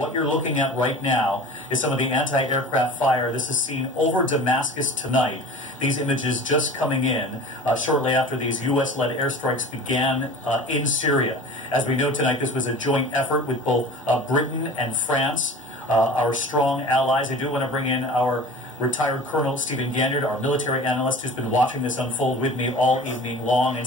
what you're looking at right now is some of the anti-aircraft fire. This is seen over Damascus tonight. These images just coming in shortly after these U.S.-led airstrikes began in Syria. As we know tonight, this was a joint effort with both Britain and France, our strong allies. I do want to bring in our retired Colonel Stephen Ganyard, our military analyst, who's been watching this unfold with me all evening long. And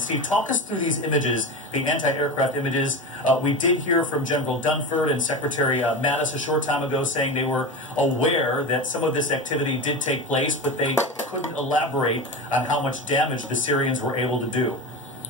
Steve, talk us through these images, the anti-aircraft images. We did hear from General Dunford and Secretary Mattis a short time ago saying they were aware that some of this activity did take place, but they couldn't elaborate on how much damage the Syrians were able to do.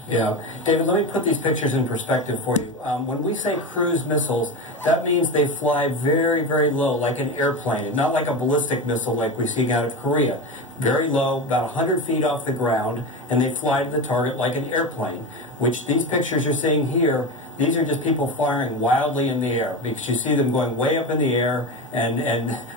Yeah. David, let me put these pictures in perspective for you. When we say cruise missiles, that means they fly very, very low, like an airplane, not like a ballistic missile like we see out of Korea. Very low, about 100 feet off the ground, and they fly to the target like an airplane, which these pictures you're seeing here, these are just people firing wildly in the air, because you see them going way up in the air, and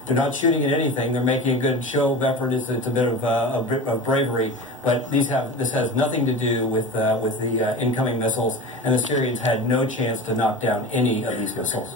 they're not shooting at anything. They're making a good show of effort. It's a bit of bravery, but this has nothing to do with the incoming missiles, and the Syrians had no chance to knock down any of these missiles.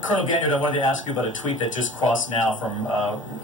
Colonel Ganyard, I wanted to ask you about a tweet that just crossed now from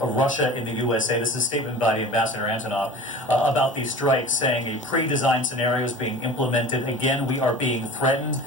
Russia in the USA. This is a statement by Ambassador Antonov about these strikes, saying a pre-designed scenario is being implemented. Again, we are being threatened.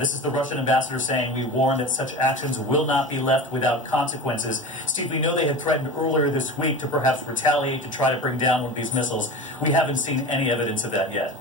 This is the Russian ambassador saying, we warn that such actions will not be left without consequences. Steve, we know they had threatened earlier this week to perhaps retaliate to try to bring down one of these missiles. We haven't seen any evidence of that yet.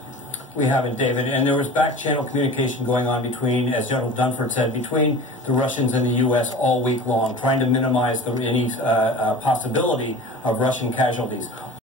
We haven't, David. And there was back-channel communication going on between, as General Dunford said, between the Russians and the U.S. all week long, trying to minimize any possibility of Russian casualties.